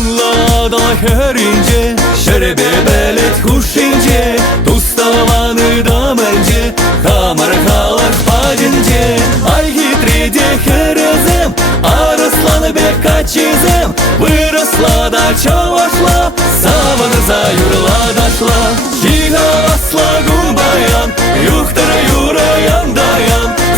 Anladılar herince şerebe belet kuşince Tustavanı damınce Kamar kalak padince Ay хитрый херезем Арысланы бек качезем Выросла да чавашла Саваны заюрла дошла Чига асла гумбаян Юхтара юраян даян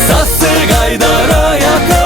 Сасы гайдара яка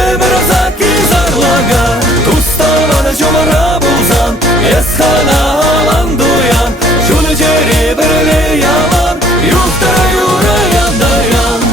Эмер заки зарлага Туставаны жомара булзан Эсхана алан дуян Чуны жери бірле ялан Юхтара юраян даян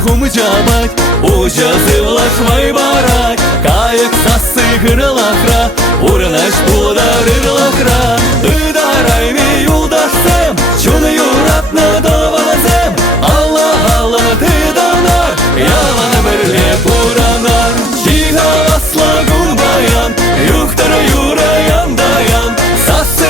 Хумчабак, ужасы влашмай барак Каяк сасы кырылахра, урынаш пударырлахра Ыдарайми юлдашсем, чуны юратны давалазем Алла, Алла, ты данар, яланы бірле пуранар Чига асла гумбаян, юхтара юраян даян Сасы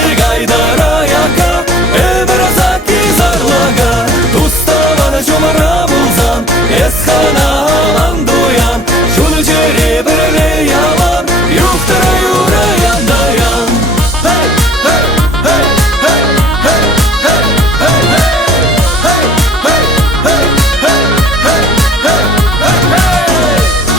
гайдара яка, эмір заки зарлага Туставаны жомара булзан Эсхана алан дуян Шуны жери бірле ялан Юхтара юраян даян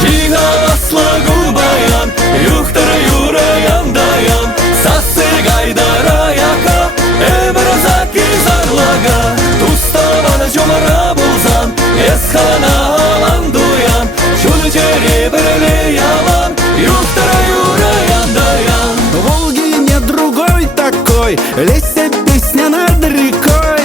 Чига асла гумбаян Юхтара юраян даян Сасы гайдара яка Эмір заки зарлага Туставаны жомара булзан Эсхана алан дуян Шуны жери бірле ялан Юхтара юраян даян В Волге нет другой такой Леся песня над рекой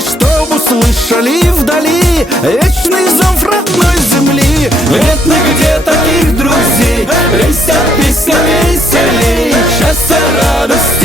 Чтоб услышали вдали Вечный зов родной земли Нет нигде таких друзей Леся песня веселей Счастья, радости